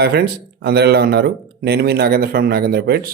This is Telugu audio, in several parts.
హాయ్ ఫ్రెండ్స్, అందరు ఎలా ఉన్నారు? నేను మీ నాగేంద్ర ఫ్రమ్ నాగేంద్ర పెట్స్.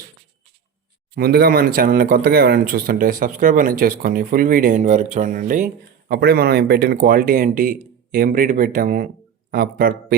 ముందుగా మన ఛానల్ని కొత్తగా ఎవరైనా చూస్తుంటే సబ్స్క్రైబ్ అనేది చేసుకొని ఫుల్ వీడియో ఎండ్ వరకు చూడండి. అప్పుడే మనం పెట్టిన క్వాలిటీ ఏంటి, ఏం బ్రీడ్ పెట్టాము,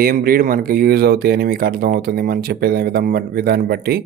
ఏం బ్రీడ్ మనకు యూజ్ అవుతాయి అని మీకు అర్థమవుతుంది మనం చెప్పే విధాన్ని బట్టి.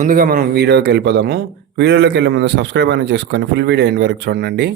ముందుగా మనం వీడియోకి వెళ్ళిపోదాము. వీడియోలోకి వెళ్ళే ముందు సబ్స్క్రైబ్ అనేది చేసుకొని ఫుల్ వీడియో ఎండ్ వరకు చూడండి.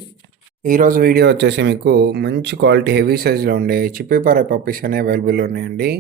ఈరోజు వీడియో వచ్చేసి మీకు మంచి క్వాలిటీ హెవీ సైజ్లో ఉండే చిప్పిపార పప్పీస్ అనేవి అవైలబుల్ ఉన్నాయండి.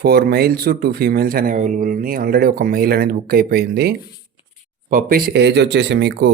4 మేల్స్ 2 ఫీమేల్స్ అనేవి అవైలబుల్ ఉన్నాయి. ఆల్రెడీ ఒక మెయిల్ అనేది బుక్ అయిపోయింది. పప్పీస్ ఏజ్ వచ్చేసి మీకు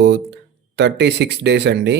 36 డేస్ అండి.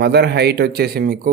మదర్ హైట్ వచ్చేసి మీకు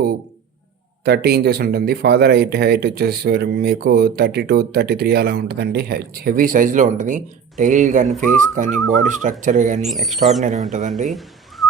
30 ఇంచెస్ ఉంటుంది. ఫాదర్ హైట్ వచ్చేసి మీకు 32-33 అలా ఉంటుందండి. హెవీ సైజులో ఉంటుంది. టైల్ కానీ, ఫేస్ కానీ, బాడీ స్ట్రక్చర్ కానీ ఎక్స్ట్రాడినరీ ఉంటుందండి.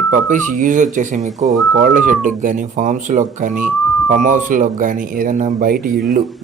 ఈ పప్పీస్ యూజ్ వచ్చేసి మీకు కోల్డ్ షెడ్కి కానీ, ఫార్మ్స్లోకి కానీ, ఫామ్ హౌస్లోకి కానీ, ఏదైనా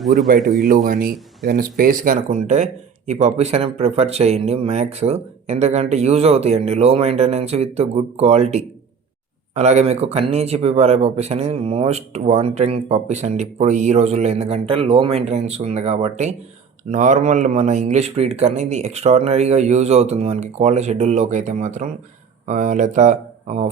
ఊరి బయట ఇల్లు కానీ ఏదైనా స్పేస్ కనుకుంటే ఈ పప్పీస్ అనేవి ప్రిఫర్ చేయండి మ్యాక్స్. ఎందుకంటే యూజ్ అవుతాయండి. లో మెయింటెనెన్స్ విత్ గుడ్ క్వాలిటీ. అలాగే మీకు కన్నీ చిప్పిపారే పప్పీస్ అనేది మోస్ట్ వాంటింగ్ పప్పీస్ అండి ఇప్పుడు ఈ రోజుల్లో. ఎందుకంటే లో మెయింటెనెన్స్ ఉంది కాబట్టి నార్మల్ మన ఇంగ్లీష్ బ్రీడ్ కన్నా ఇది ఎక్స్ట్రాడినరీగా యూజ్ అవుతుంది మనకి. కోల్డ్ షెడ్యూల్లోకి అయితే మాత్రం లేదా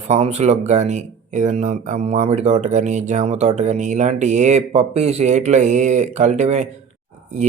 ఫామ్స్లోకి కానీ, ఏదన్నా మామిడి తోట కానీ, జామ తోట కానీ, ఇలాంటి ఏ పప్పీస్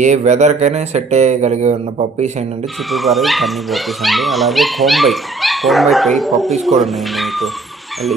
ఏ వెదర్కైనా సెట్ అయ్యగలిగే ఉన్న పప్పీస్ ఏంటంటే చిప్పిపార కన్నీ పప్పీస్ అండి. అలాగే కోంబై పప్పీస్ కూడా ఉన్నాయండి మీకు.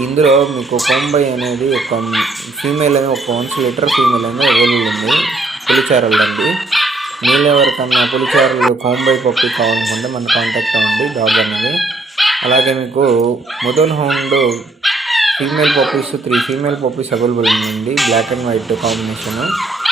ఇందులో మీకు కోంబై అనేది ఒక ఫీమేల్ అనేది ఒక 1 లీటర్ ఫీమేల్ అనేది అవైలబుల్ ఉంది. పులిచారలండి. మీలో ఎవరికన్నా పులిచారలు కోంబై పప్పీ కావాలనుకుంటే మన కాంటాక్ట్ అవ్వండి డాగ్ అనేది. అలాగే మీకు Mudhol hound female puppies 3 female puppies available ఉందండి. Black and white combination.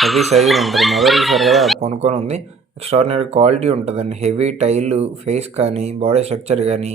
Heavy సైజులో ఉంటుంది. మదర్ చూసారు కదా, కొనుక్కొని ఉంది. ఎక్స్ట్రాడినరీ క్వాలిటీ ఉంటుందండి. హెవీ టైల్, ఫేస్ కానీ, బాడీ స్ట్రక్చర్ కానీ,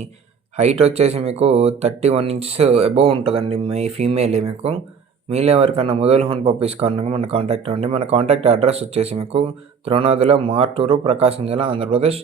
హైట్ వచ్చేసి మీకు 31 ఇంచెస్ అబోవ్ ఉంటుందండి ఫీమేలే మీకు. మీలో ఎవరికన్నా ముదల్ హౌండ్ పప్పీస్ కావాలన్నా మన కాంటాక్ట్ అవ్వండి. మన కాంటాక్ట్ అడ్రస్ వచ్చేసి మీకు తిరువనాథలో, మార్టూరు, ప్రకాశం జిల్లా, ఆంధ్రప్రదేశ్,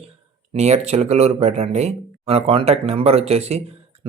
నియర్ చిలకలూరుపేట అండి. మన కాంటాక్ట్ నెంబర్ వచ్చేసి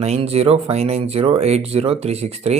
9059080363.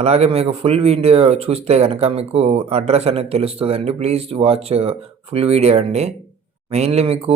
అలాగే మీకు ఫుల్ వీడియో చూస్తే కనుక మీకు అడ్రస్ అనేది తెలుస్తుందండి. ప్లీజ్ వాచ్ ఫుల్ వీడియో అండి. మెయిన్లీ మీకు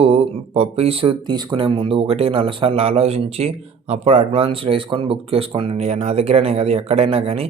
పప్పీస్ తీసుకునే ముందు 1-4 సార్లు ఆలోచించి అప్పుడు అడ్వాన్స్ వేసుకొని బుక్ చేసుకోండి. నా దగ్గరనే కాదు, ఎక్కడైనా కానీ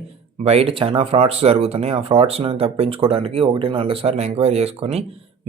బయట చాలా ఫ్రాడ్స్ జరుగుతున్నాయి. ఆ ఫ్రాడ్స్ని తప్పించుకోవడానికి 1-4 సార్లు ఎంక్వైరీ చేసుకొని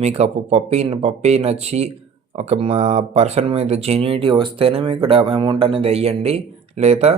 మీకు అప్పుడు పప్పీ నచ్చి ఒక పర్సన్ మీద జెన్యూనిటీ వస్తేనే మీకు అమౌంట్ అనేది వేయండి. లేదా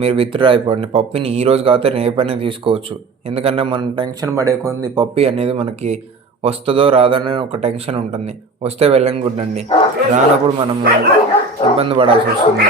మీరు విత్డ్రా అయిపోండి. పప్పీని ఈరోజు కాకపోతే రేపైనా తీసుకోవచ్చు. ఎందుకంటే మనం టెన్షన్ పడే కొద్ది పప్పీ అనేది మనకి వస్తుందో రాదని ఒక టెన్షన్ ఉంటుంది. వస్తే వెళ్ళని గుడ్ అండి, రానప్పుడు మనం ఇబ్బంది పడాల్సి వస్తుంది.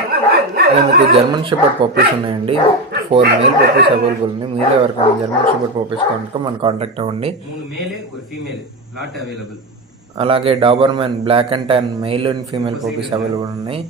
అదే మీకు జర్మన్ షెపర్డ్ పప్పీస్ ఉన్నాయండి. 4 మేల్ పప్పీస్ అవైలబుల్ ఉంది. మీలో ఎవరికైనా జర్మన్ షెపర్డ్ పప్పీస్ కనుక మన కాంటాక్ట్ అవ్వండి. అలాగే Doberman black and tan male and female puppies available ఉన్నాయి.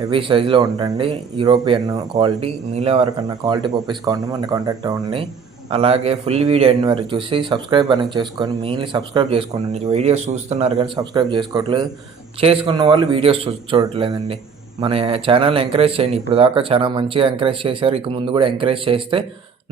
హెవీ సైజులో ఉంటాయండి. European quality. మీలో ఎవరికన్నా క్వాలిటీ పప్పీస్ కావాలంటే మన కాంటాక్ట్ అవ్వండి. అలాగే ఫుల్ వీడియో ఎండ్ వరకు చూసి సబ్స్క్రైబ్ అనేది చేసుకొని మెయిన్లీ సబ్స్క్రైబ్ చేసుకోండి. వీడియోస్ చూస్తున్నారు కానీ సబ్స్క్రైబ్ చేసుకోవట్లేదు. చేసుకున్న వాళ్ళు వీడియోస్ చూడట్లేదండి. మన ఛానల్ని ఎంకరేజ్ చేయండి. ఇప్పుడు దాకా చాలా మంచిగా ఎంకరేజ్ చేశారు. ఇక ముందు కూడా ఎంకరేజ్ చేస్తే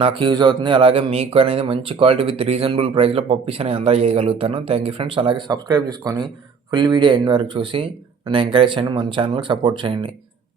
నాకు యూజ్ అవుతుంది. అలాగే మీకు అనేది మంచి క్వాలిటీ విత్ రీజనబుల్ ప్రైస్లో పప్పీస్ అనేది అందజేయగలుగుతాను. Thank you friends. అలాగే సబ్స్క్రైబ్ చేసుకొని ఫుల్ వీడియో ఎండ్ వరకు చూసి నన్ను ఎంకరేజ్ చేయండి. మన ఛానల్కి సపోర్ట్ చేయండి.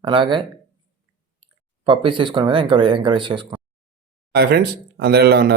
అలాగే పప్పీస్ తీసుకునే మీద ఎంకరేజ్ చేసుకోండి. హాయ్ ఫ్రెండ్స్, అందరు ఎలా ఉన్నారు?